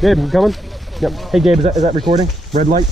Gabe, you coming? Yep. Hey Gabe, is that recording? Red light?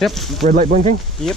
Yep. Red light blinking? Yep.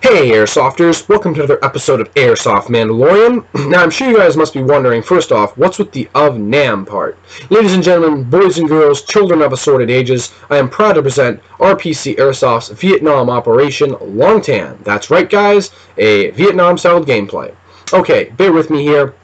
Hey Airsofters, welcome to another episode of Airsoft Mandalorian. Now I'm sure you guys must be wondering, first off, what's with the of NAM part? Ladies and gentlemen, boys and girls, children of assorted ages, I am proud to present RPC Airsoft's Vietnam Operation Long Tan. That's right guys, a Vietnam-style gameplay. Okay, bear with me here.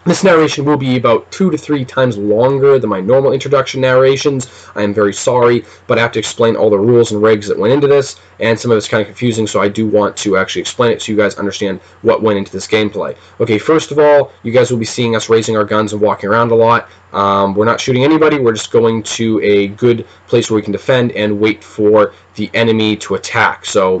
This narration will be about 2 to 3 times longer than my normal introduction narrations. I am very sorry, but I have to explain all the rules and regs that went into this, and some of it's kind of confusing, so I do want to actually explain it so you guys understand what went into this gameplay. Okay, first of all, you guys will be seeing us raising our guns and walking around a lot. We're not shooting anybody, we're just going to a good place where we can defend and wait for the enemy to attack. So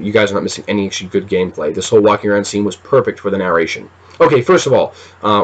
you guys are not missing any actually good gameplay. This whole walking around scene was perfect for the narration. Okay, first of all,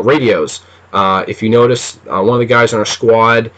radios. If you notice, one of the guys on our squad,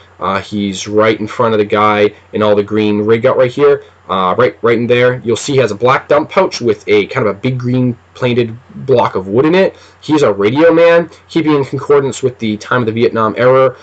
he's right in front of the guy in all the green rig out right here. Right in there, you'll see he has a black dump pouch with a kind of a big green painted block of wood in it. He's a radio man, keeping in concordance with the time of the Vietnam era.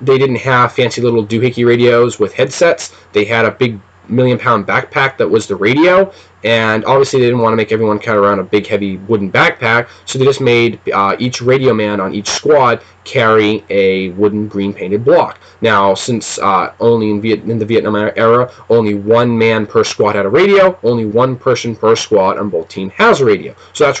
They didn't have fancy little doohickey radios with headsets. They had a big million-pound backpack that was the radio, and obviously they didn't want to make everyone carry around a big heavy wooden backpack, so they just made each radio man on each squad carry a wooden green painted block. Now, since only in the Vietnam era, only one man per squad had a radio, only one person per squad on both teams has a radio, so that's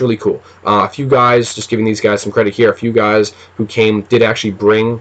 really cool. A few guys, just giving these guys some credit here, a few guys who came did actually bring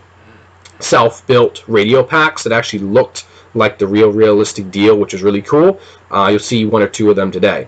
self-built radio packs that actually looked like the realistic deal, which is really cool. You'll see 1 or 2 of them today.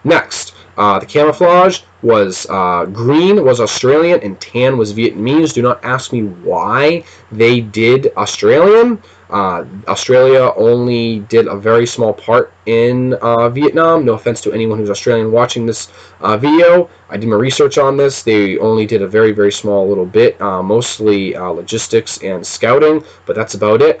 Next, the camouflage was green was Australian and tan was Vietnamese. Do not ask me why they did Australian. Australia only did a very small part in Vietnam. No offense to anyone who's Australian watching this video. I did my research on this. They only did a very small little bit, mostly logistics and scouting, but that's about it.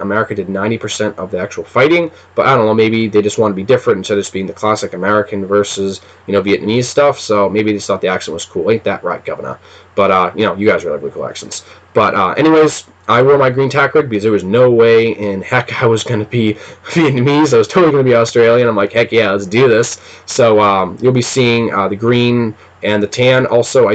America did 90% of the actual fighting, but I don't know, maybe they just want to be different instead of just being the classic American versus, you know, Vietnamese stuff, so maybe they thought the accent was cool. Ain't that right, Governor? But, you know, you guys really have really cool accents. But, anyways, I wore my green tack rig because there was no way in heck I was going to be Vietnamese. I was totally going to be Australian. I'm like, heck yeah, let's do this. So you'll be seeing the green and the tan. Also, I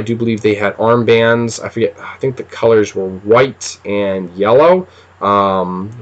do believe they had armbands. I forget, I think the colors were white and yellow.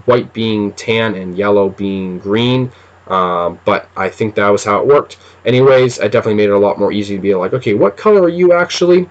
White being tan and yellow being green. But I think that was how it worked. Anyways, I definitely made it a lot more easy to be like, okay, what color are you actually?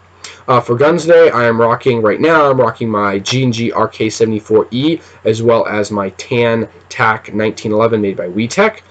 For guns today, I am rocking, right now, I'm rocking my G&G RK74E, as well as my tan TAC 1911 made by WeTech.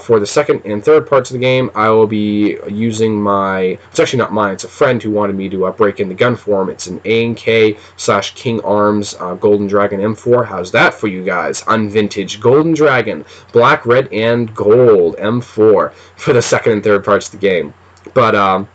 For the second and third parts of the game, I will be using my, it's actually not mine, it's a friend who wanted me to break in the gun form. It's an A&K/King Arms Golden Dragon M4. How's that for you guys? Unvintage Golden Dragon, black, red, and gold M4 for the second and third parts of the game. But,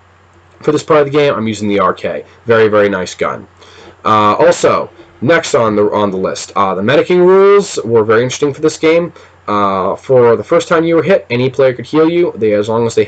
for this part of the game, I'm using the RK. Very nice gun. Also, next on the list, the medicing rules were very interesting for this game. For the first time you were hit, any player could heal you, as long as they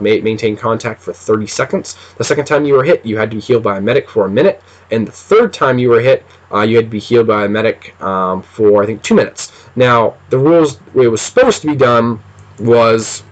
maintain contact for 30 seconds. The second time you were hit, you had to be healed by a medic for a minute. And the third time you were hit, you had to be healed by a medic for, I think, 2 minutes. Now, the rules, the way it was supposed to be done was,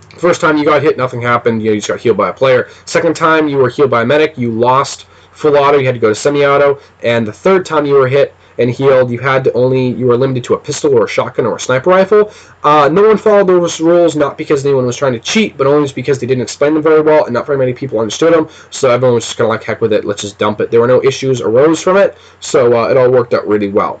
first time you got hit, nothing happened, you just got healed by a player. Second time you were healed by a medic, you lost full auto, you had to go to semi-auto. And the third time you were hit and healed, you were limited to a pistol or a shotgun or a sniper rifle. No one followed those rules, not because anyone was trying to cheat, but only because they didn't explain them very well, and not very many people understood them, so everyone was just kind of like, heck with it, let's just dump it. There were no issues arose from it, so it all worked out really well.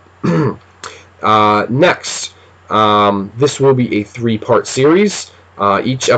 Next, this will be a 3-part series. Each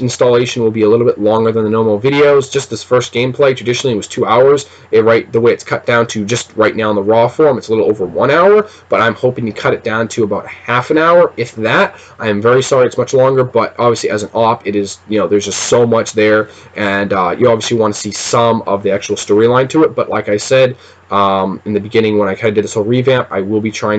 installation will be a little bit longer than the normal videos. Just this first gameplay, traditionally it was 2 hours. The way it's cut down to just right now in the raw form, it's a little over 1 hour, but I'm hoping to cut it down to about half an hour, if that. I am very sorry it's much longer, but obviously as an op, it is, you know, there's just so much there, and you obviously want to see some of the actual storyline to it, but like I said, in the beginning when I kind of did this whole revamp, I will be trying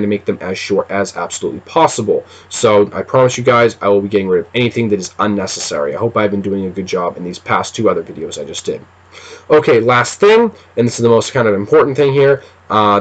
to make them as short as absolutely possible. So I promise you guys, I will be getting rid of anything that is unnecessary. I hope I've been doing a good job in these past 2 other videos I just did. Okay, last thing, and this is the most kind of important thing here.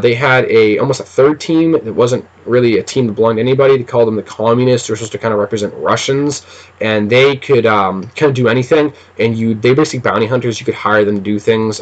They had almost a third team. It wasn't really a team that belonged to anybody. They called them the Communists. They're supposed to kind of represent Russians, and they could kind of do anything. And they basically bounty hunters. You could hire them to do things,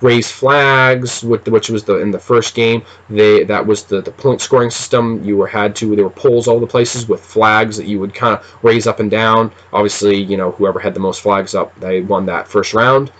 raise flags, which was in the first game. That was the point scoring system. There were polls all the places with flags that you would kind of raise up and down. Obviously, whoever had the most flags up, they won that first round.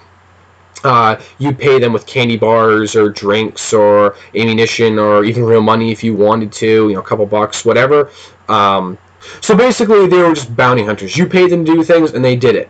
You'd pay them with candy bars or drinks or ammunition or even real money if you wanted to, a couple bucks, whatever. So basically, they were just bounty hunters. You paid them to do things, and they did it.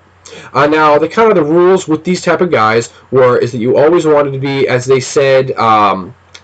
Now, the rules with these type of guys is that you always wanted to be, as they said,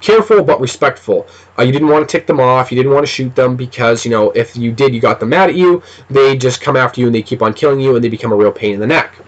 careful but respectful. You didn't want to tick them off. You didn't want to shoot them because, if you did, you got them mad at you. They just come after you and they keep on killing you and they become a real pain in the neck.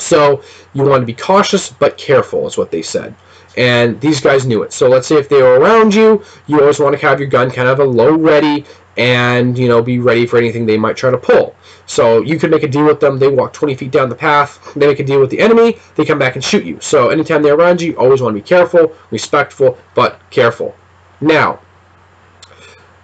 So you want to be cautious but careful is what they said. And these guys knew it. So let's say if they were around you, you always want to have your gun kind of a low ready and, be ready for anything they might try to pull. So you could make a deal with them. They walk 20 feet down the path. They make a deal with the enemy. They come back and shoot you. So anytime they're around you, you always want to be careful, respectful, but careful. Now,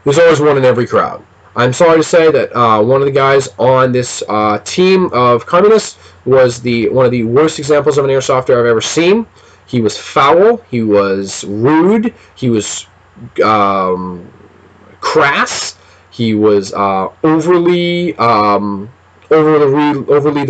there's always one in every crowd. I'm sorry to say that one of the guys on this team of communists was one of the worst examples of an airsofter I've ever seen. He was foul. He was rude. He was crass. He was overly the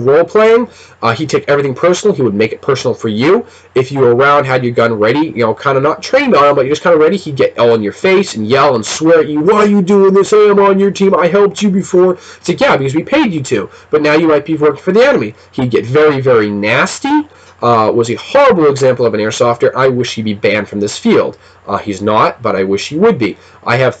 role playing. He'd take everything personal. He would make it personal for you. If you were around, had your gun ready, kind of not trained on him, but you're just kind of ready, he'd get all in your face and yell and swear at you. Why are you doing this? I am on your team. I helped you before. It's like, yeah, because we paid you to. But now you might be working for the enemy. He'd get very, very nasty. Was a horrible example of an airsofter. I wish he'd be banned from this field. He's not, but I wish he would be. I have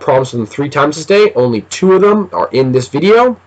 problems with him 3 times this day. Only 2 of them are in this video.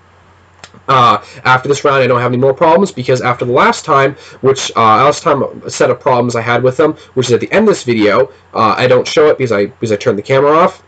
After this round, I don't have any more problems because after the last time, a set of problems I had with them, which is at the end of this video, I don't show it because I turned the camera off.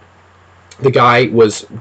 The guy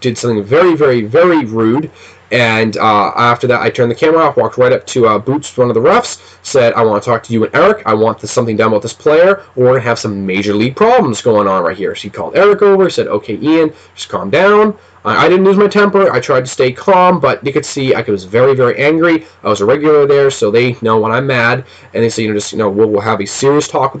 did something very, very, very rude. And after that, I turned the camera off, walked right up to Boots, one of the refs, said, I want to talk to you and Eric. I want something done about this player, or we're going to have some major league problems going on right here. So he called Eric over, said, okay, Ian, just calm down. I didn't lose my temper. I tried to stay calm, but you could see I was very, very angry. I was a regular there, so they know when I'm mad. And they say, we'll have a serious talk with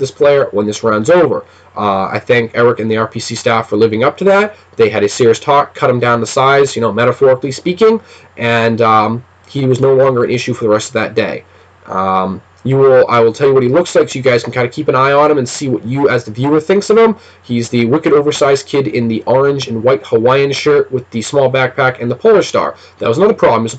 this player when this round's over. I thank Eric and the RPC staff for living up to that. They had a serious talk, cut him down to size, metaphorically speaking, and he was no longer an issue for the rest of that day. I will tell you what he looks like so you guys can kind of keep an eye on him and see what you as the viewer thinks of him. He's the wicked oversized kid in the orange and white Hawaiian shirt with the small backpack and the Polar Star. That was another problem. He's a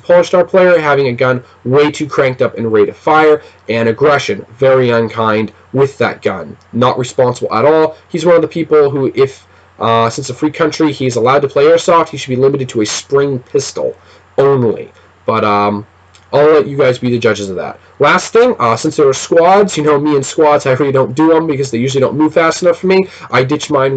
Polar Star player having a gun way too cranked up and ready to fire, and aggression, very unkind with that gun. Not responsible at all. He's one of the people who, since it's a free country, he's allowed to play airsoft, he should be limited to a spring pistol only. But I'll let you guys be the judges of that. Last thing, since there are squads, me and squads, I really don't do them because they usually don't move fast enough for me. I ditch mine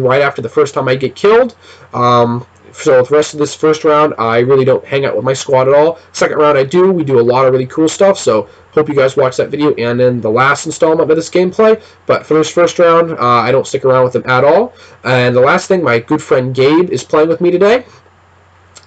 right after the first time I get killed. So the rest of this first round, I really don't hang out with my squad at all. Second round, I do. We do a lot of really cool stuff, so hope you guys watch that video and then the last installment of this gameplay. But for this first round, I don't stick around with them at all. And the last thing, my good friend Gabe is playing with me today.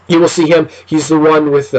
You will see him. He's the one with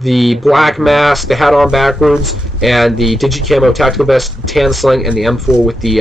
the black mask, the hat on backwards, and the Digicamo tactical vest, tan sling, and the M4 with the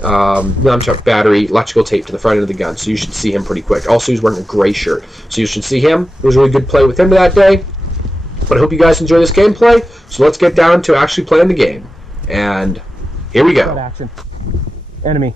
nunchuck battery, electrical tape to the front end of the gun. So you should see him pretty quick. Also, he's wearing a gray shirt, so you should see him. It was a really good play with him that day. But I hope you guys enjoy this gameplay. So let's get down to actually playing the game. And here we go. Action. Enemy.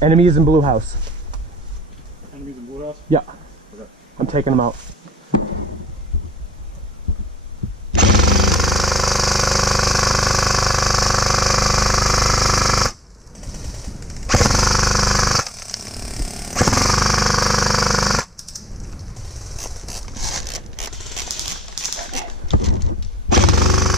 Enemy is in blue house. Enemies in blue house? Yeah. Okay. I'm taking them out.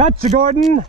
Gotcha, Gordon!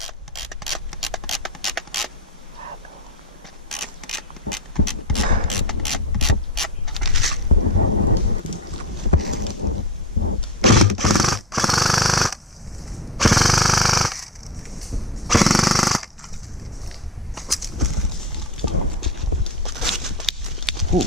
Ooh.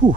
Whew.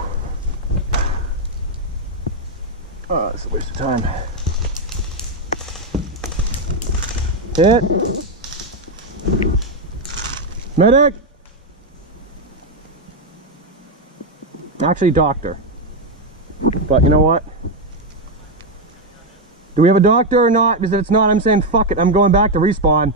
Oh, it's a waste of time. Hit. Medic! Actually, doctor. But you know what? Do we have a doctor or not? Because if it's not, I'm saying fuck it. I'm going back to respawn.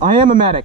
I am a medic.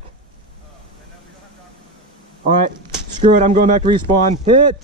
Alright, screw it. I'm going back to respawn. Hit!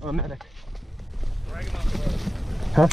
I'm a medic. Huh?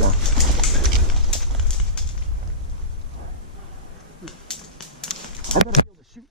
No. I better be able to shoot.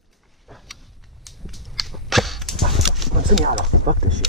Consegnato. Fuck this shit.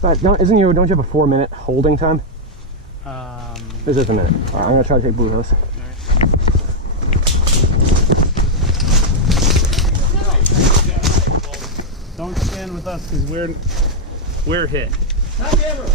But don't you have a 4-minute holding time? This is a minute. Alright, I'm gonna try to take blue hose. Don't stand with us because we're hit. Top camera!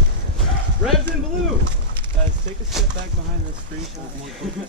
Red's in blue! Guys, take a step back behind the screenshot.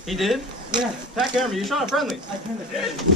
He did? Yeah. Pat camera, you shot a friendly. I kind of did. Do you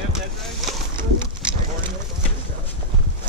have that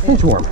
drag? It's warm.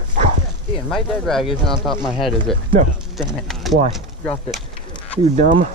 Ian, my dead rag isn't on top of my head, is it? No. Damn it. Why? Dropped it. You dumb,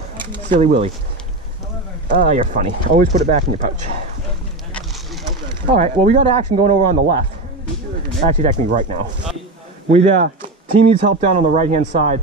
silly Willy. Ah, you're funny. Always put it back in your pouch. Alright, well we got action going over on the left. Actually, technically right now. Team needs help down on the right-hand side.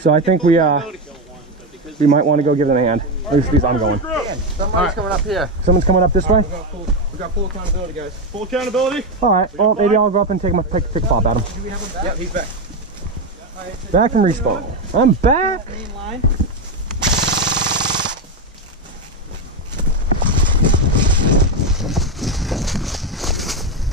So I think we might want to go give them a hand. At least I'm going. Somebody's coming up here. Someone's coming up this way? We got full accountability, guys. Full accountability? Alright, well maybe I'll go up and take a pop at him. Do we have him back? Yep, he's back. Back from respawn. I'm back! Main line.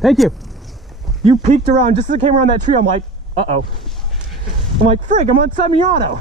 Thank you. You peeked around just as I came around that tree. I'm like, uh-oh. I'm like, frig, I'm on semi-auto.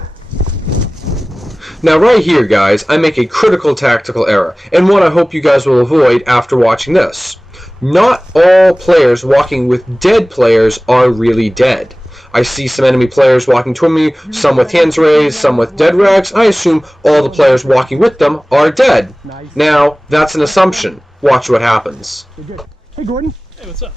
Now right here, guys, I make a critical tactical error, and one I hope you guys will avoid after watching this. Not all players walking with dead players are really dead. I see some enemy players walking toward me, some with hands raised, some with dead rags. I assume all the players walking with them are dead. Nice. Now, that's an assumption. Watch what happens. You're good. Hey, Gordon. Hey, what's up?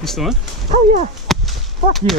You still in? Oh, yeah. Fuck you.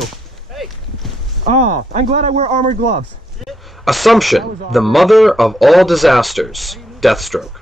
Hey. Oh, I'm glad I wear armored gloves. Assumption, the mother of all disasters. Deathstroke.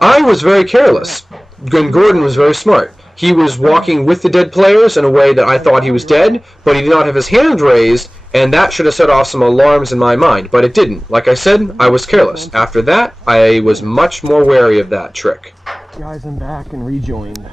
I was very careless. Gordon was very smart. He was walking with the dead players in a way that I thought he was dead, but he did not have his hand raised, and that should have set off some alarms in my mind, but it didn't. Like I said, I was careless. After that, I was much more wary of that trick. Guys, I'm back and rejoined.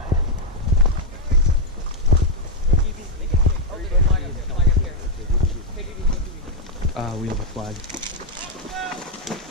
We have a flag.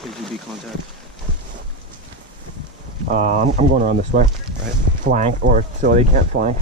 KGB contact. I'm going around this way. Right. Flank, or so they can't flank.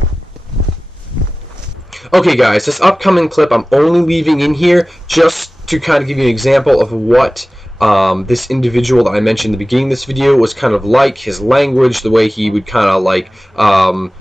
Okay guys, this upcoming clip I'm only leaving in here just to kind of give you an example of what this individual that I mentioned in the beginning of this video was kind of like his language, the way he would kind of like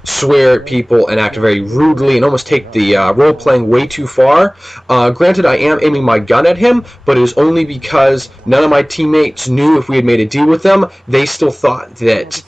swear at people and act very rudely and almost take the role-playing way too far. Granted, I am aiming my gun at him, but it was only because none of my teammates knew if we had made a deal with them. They still thought that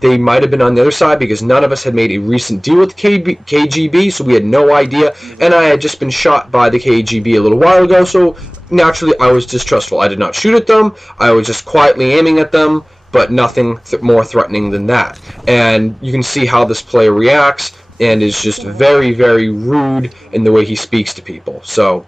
they might have been on the other side because none of us had made a recent deal with KGB, so we had no idea, and I had just been shot by the KGB a little while ago, so naturally I was distrustful. I did not shoot at them, I was just quietly aiming at them, but nothing more threatening than that. And you can see how this player reacts, and is just very, very rude in the way he speaks to people. So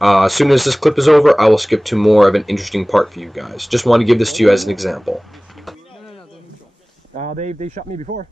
as soon as this clip is over, I will skip to more of an interesting part for you guys. Just want to give this to you as an example. They shot me before.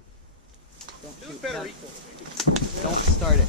Don't start it.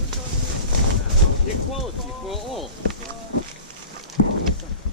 Equality for all.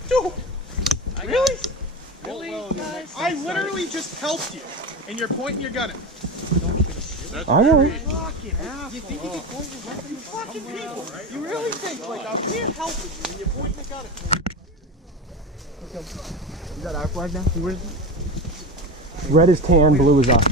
Dude, really? I literally just helped you, and you're pointing your gun at me. I know. Fucking asshole. You think you can point your weapon? You fucking people. You really think, like, I'm here helping you, and you're pointing the gun at me. Is that our flag now? Where is it? Red is tan, blue is up.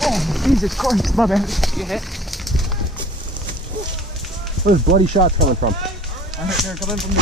Oh, Jesus Christ, my bad. You hit? Where's bloody shots coming from? They're coming from the...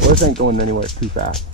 Well, this ain't going anywhere too fast.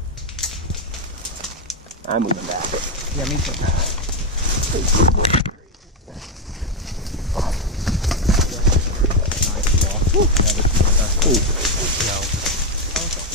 I'm moving back. Yeah, me too.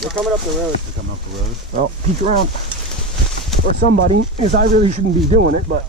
They're coming up the road. They're coming up the road. Well, peek around. Or somebody, because I really shouldn't be doing it, but...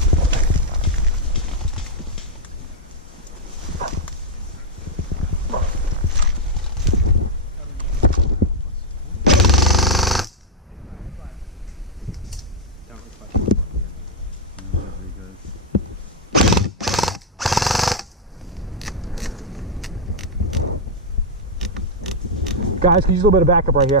Guys, can you use a little bit of backup right here?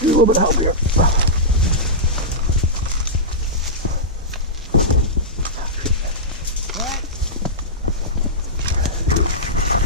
Need a little bit of help here.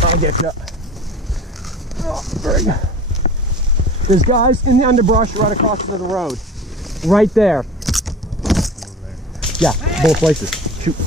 I'll get you. Oh, very good. There's guys in the underbrush right across the road. Right there. Yeah, both places. Shoot.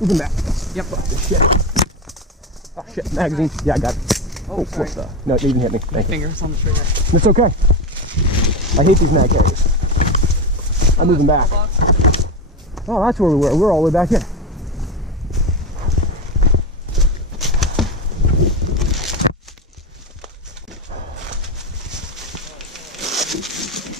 Move him back. Yep. Shit. Oh shit, magazine. Yeah, I got it. Oh, what's the? No, it didn't hit me. Thank you. Fingers on the trigger. It's okay. I hate these mag carriers. I'm moving back. Oh, that's where we were. We're all the way back here.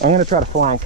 I'm going to try to flank.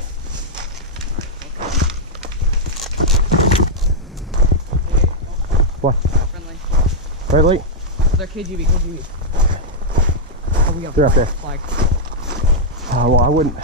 What? Friendly. Friendly? They're KGB. Oh, we got They're up there. flag. Well, I wouldn't.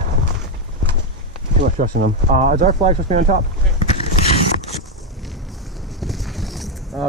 I'm not trusting them. Is our flag supposed to be on top?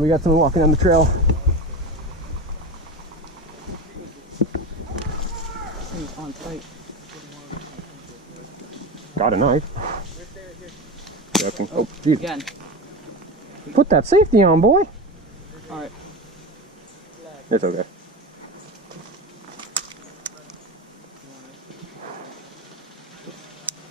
We got someone walking down the trail. On site. Got a knife. Oh, geez. Again. Put that safety on, boy. Alright. It's okay.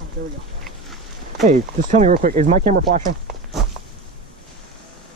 Oh, there we go. Hey, just tell me real quick, is my camera flashing?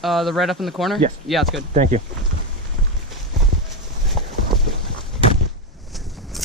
The red up in the corner? Yes. Yeah, it's good. Thank you.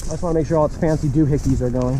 I just want to make sure all its fancy doohickeys are going.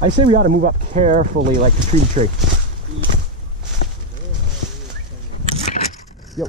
I say we ought to move up carefully like a tree to tree. Yo.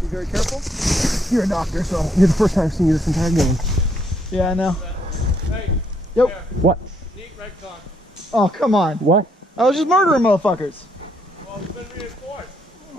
Be very careful. You're a doctor, so you're the first time I've seen you this entire game. Yeah, I know. Hey. Yep. What? Neat red con. Oh, come on. What? I was just murdering motherfuckers. Well, it's been reinforced.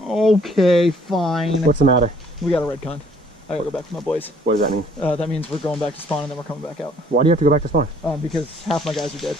Okay, fine. What's the matter? We got a red con. I gotta go back to my boys. What does that mean? That means we're going back to spawn and then we're coming back out. Why do you have to go back to spawn? Because half my guys are dead.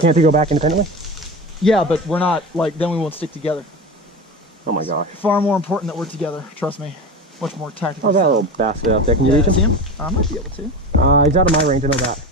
Can't they go back independently? Yeah, but we're not, like, then we won't stick together. Oh my gosh. Far more important that we're together, trust me. Much more tactical. Oh, that little bastard out there. Can you reach him? See him? I might be able to. He's out of my range, I know that.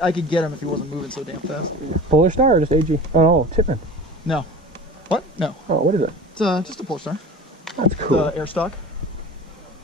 I could get him if he wasn't moving so damn fast. Polar Star or just AG? Oh no, Tipman. No. What? No. Oh, what is it? It's just a Polar Star. That's cool. The air stock.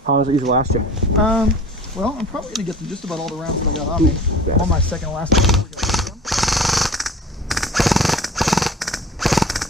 How long does it usually last you? Well, I'm probably gonna get through just about all the rounds that I got on me. Yeah. On my second and last one.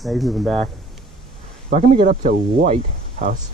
Now he's moving back. If I can make it up to White House.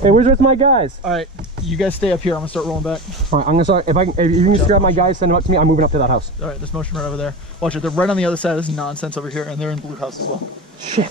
Hey, where's the rest of my guys? Alright, you guys stay up here. I'm gonna start rolling back. Alright, I'm gonna start. If you can just grab my guys, send them up to me, I'm moving up to that house. Alright, there's motion right over there. Watch it, they're right on the other side of this nonsense over here, and they're in blue house as well. Shit.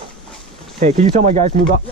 Hey, can you tell my guys to move up? Yo,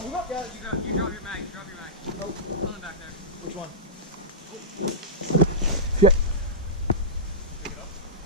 move up, guys. You drop your mag. Nope. Something back there. Which one? Shit.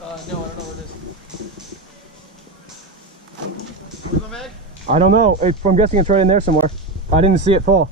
No, I don't know where it is. Where's my mag? I don't know. I'm guessing it's right in there somewhere. I didn't see it fall.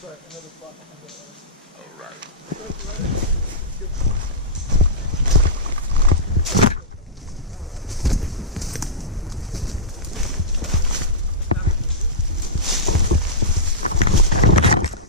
Sorry, another spot.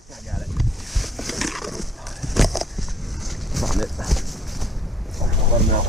I got it. Found it. Let him know.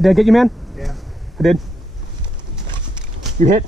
Did I get you, man? Yeah. I did. You hit?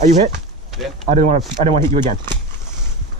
Are you hit? Yeah. I didn't want to hit you again.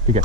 You're good.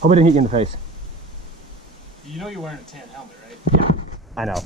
Hope I didn't hit you in the face. You know you're wearing a tan helmet, right? Yeah. I know.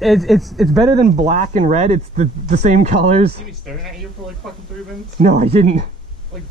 It's better than black and red. It's the same colors. You see me staring at you for like fucking 3 minutes? No, I didn't. Like,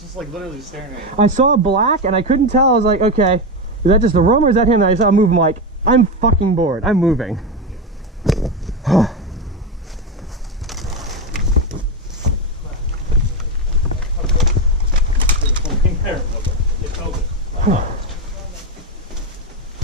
just like literally staring at you. I saw black and I couldn't tell. I was like, okay, is that just the room or is that him? And I saw him move. I'm like, I'm fucking bored. I'm moving.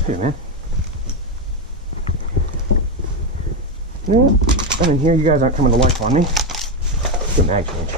Here, man. You know what? I'm in here. You guys aren't coming to life on me. Get a mag change.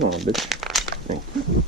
Come on, bitch. Thank you.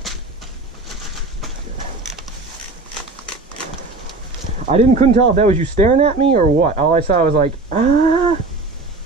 Couldn't tell if that was you staring at me or what. All I saw was like, ah.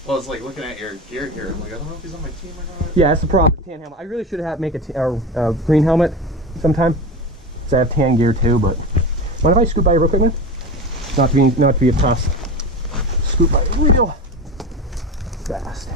Well, it's like looking at your gear here. I'm like, I don't know if he's on my team or not. Yeah, that's the problem. The tan helmet. I really should have make a green helmet sometime. Cause I have tan gear too. But mind if I scoot by you real quick, man? Not to be a pest. Scoot by real fast.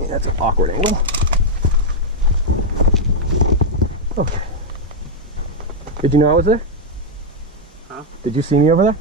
Yeah, that's an awkward angle. Okay. Did you know I was there? Huh? Did you see me over there?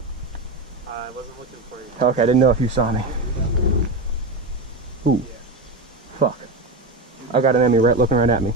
I wasn't looking for you. Okay, I didn't know if you saw me. Ooh. Yeah. Fuck. I got an enemy looking right at me.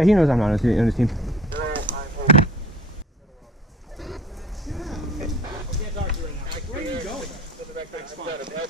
Yeah, he knows I'm not on his team.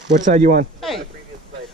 What side you on? Hey,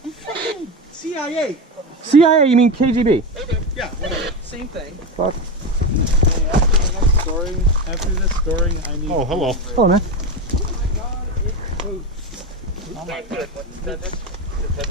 you fucking CIA. CIA, you mean KGB? Yeah, whatever. Same thing. Fuck. After this story, I need. Oh, hello. Hello, man.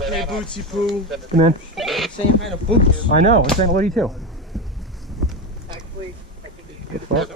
Hey, Bootsy Poo. Hey, man. Saying hi to Boots. I know. I'm saying hello to you too. Well,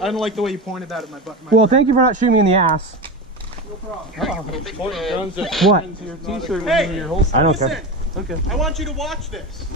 I don't like the way you pointed that at my butt. well, thank you for not shooting me in the ass. What? T-shirt Hey, your whole I don't listen. care. Okay. I want you to watch this.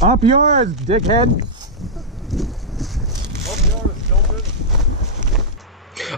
Up yours, dickhead.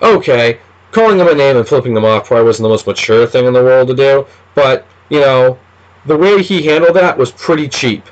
Okay, calling them a name and flipping them off probably wasn't the most mature thing in the world to do, but, you know, the way he handled that was pretty cheap.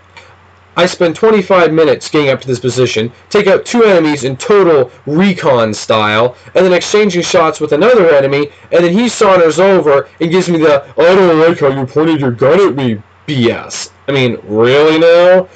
I spend 25 minutes getting up to this position, take out 2 enemies in total recon style, and then exchanging shots with another enemy, and then he saunters over and gives me the, I don't like how you pointed your gun at me BS. I mean, really now?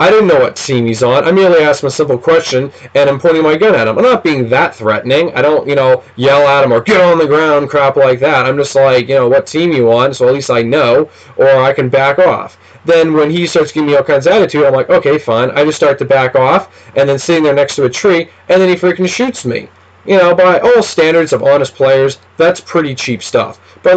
I didn't know what team he's on. I merely asked him a simple question, and I'm pointing my gun at him. I'm not being that threatening. I don't, you know, yell at him or get on the ground, crap like that. I'm just like, you know, what team you on, so at least I know, or I can back off. Then when he starts giving me all kinds of attitude, I'm like, okay, fine. I just start to back off, and then sitting there next to a tree, and then he freaking shoots me. You know, by all standards of honest players, that's pretty cheap stuff. But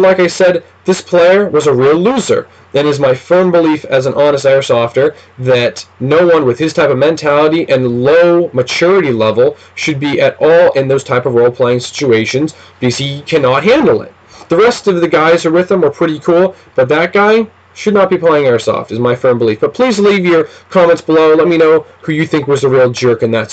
like I said, this player was a real loser. It is my firm belief as an honest airsofter that no one with his type of mentality and low maturity level should be at all in those type of role-playing situations because he cannot handle it. The rest of the guys who are with him were pretty cool, but that guy should not be playing Airsoft, is my firm belief. But please leave your comments below. Let me know who you think was the real jerk in that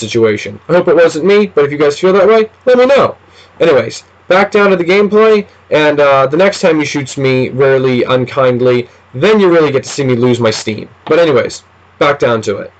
situation. I hope it wasn't me, but if you guys feel that way, let me know. Anyways, back down to the gameplay, and the next time he shoots me rarely unkindly, then you really get to see me lose my steam. But anyways, back down to it.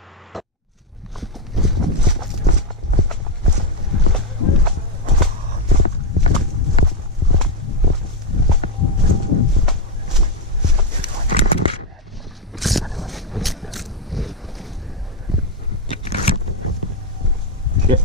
Shit.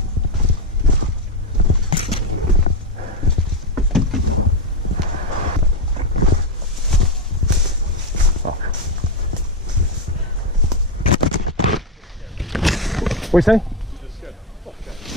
What do you say?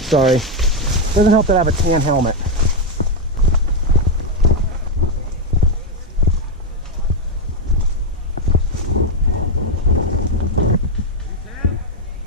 Sorry. Doesn't help that I have a tan helmet.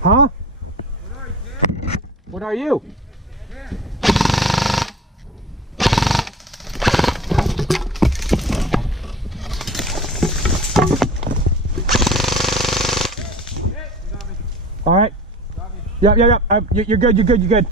Huh? What are you? All right. Yep. You're good. You're good.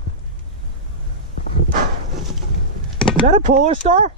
Is that a polar star?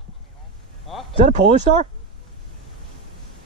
Huh? Is that a polar star?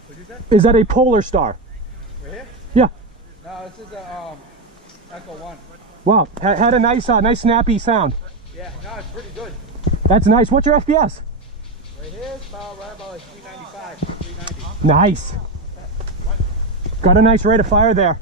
What is that? Is that a polar star? Right here? Yeah. No, this is a Echo 1. Wow. Had a nice snappy sound. Yeah, no, it's pretty good. That's nice. What's your FPS? Right here, it's about like 395, 390. Nice. Got a nice rate of fire there.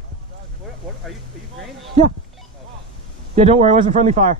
What are you green? Yeah. Yeah, don't worry, it wasn't friendly fire.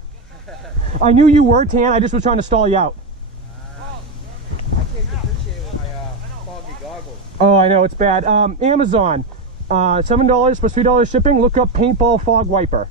I knew you were tan, I just was trying to stall you out. I can't appreciate it with my foggy goggles. Oh, I know, it's bad. Amazon, $7 plus $3 shipping. Look up paintball fog wiper.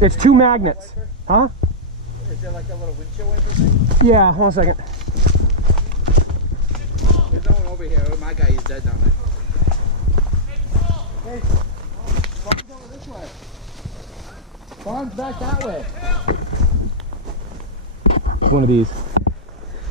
It's 2 magnets. Huh? Is there like a little windshield wiper thing? Yeah, hold on a second. There's no one over here. Oh, my guy is dead down there. Hey, Bond's over this way. Bond's back that way. It's one of these.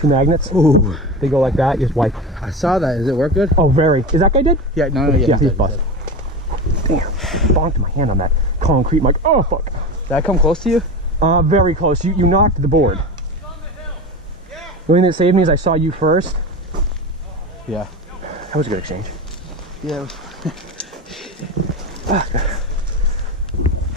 2 magnets. Ooh. They go like that, you just wipe. I saw that. Does it work good? Oh, very. Is that guy dead? Yeah, no, Yeah, he's dead, bust. Damn, bonked my hand on that concrete. I'm like, oh, fuck. Did that come close to you? Very close. You knocked the board. The only thing that saved me is I saw you first. Yeah. That was a good exchange. Yeah.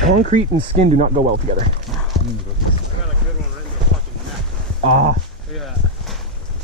Concrete and skin do not go well together. I got a good one right in the fucking neck. Ah. Look at that.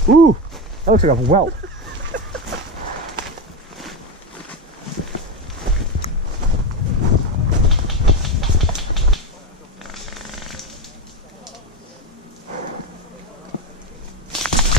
Ooh. That looks like a welt.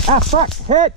Ah, fuck! Hit!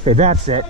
Okay, that's it.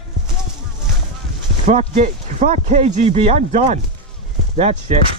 Fuck KGB, I'm done. That's shit.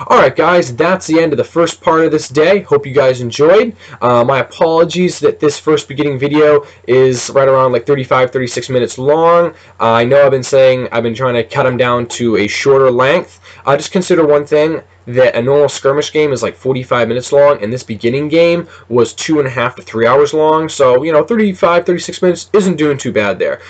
Alright guys, that's the end of the first part of this day. Hope you guys enjoyed. My apologies that this first beginning video is right around like 35-36 minutes long. I know I've been trying to cut them down to a shorter length. Just consider one thing, that a normal skirmish game is like 45 minutes long, and this beginning game was 2.5 to 3 hours long. So, you know, 35-36 minutes isn't doing too bad there.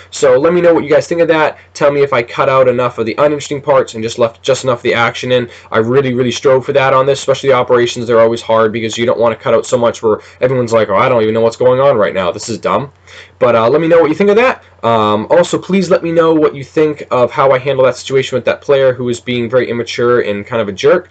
So let me know what you guys think of that. Tell me if I cut out enough of the uninteresting parts and just left just enough of the action in. I really strove for that on this, especially the operations. They're always hard because you don't want to cut out so much where everyone's like, oh, I don't even know what's going on right now. This is dumb. But let me know what you think of that. Also, please let me know what you think of how I handle that situation with that player who was being very immature and kind of a jerk.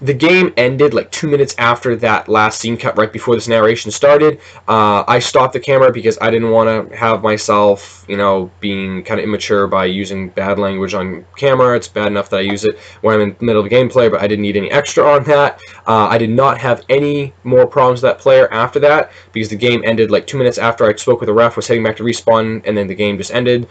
The game ended like 2 minutes after that last scene cut, right before this narration started. I stopped the camera because I didn't want to have myself, you know, being kind of immature by using bad language on camera. It's bad enough that I use it when I'm in the middle of gameplay, but I didn't need any extra on that. I did not have any more problems with that player after that because the game ended like 2 minutes after I spoke with the ref, was heading back to respawn, and then the game just ended.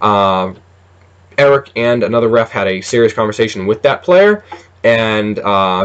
Eric and another ref had a serious conversation with that player. And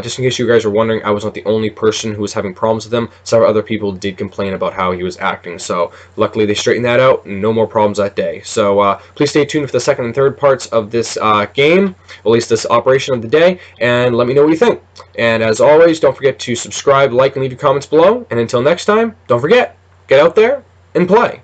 just in case you guys are wondering, I was not the only person who was having problems with him. Several other people did complain about how he was acting. So luckily they straightened that out, and no more problems that day. So please stay tuned for the second and third parts of this game, at least this operation of the day, and let me know what you think. And as always, don't forget to subscribe, like, and leave your comments below. And until next time, don't forget, get out there and play.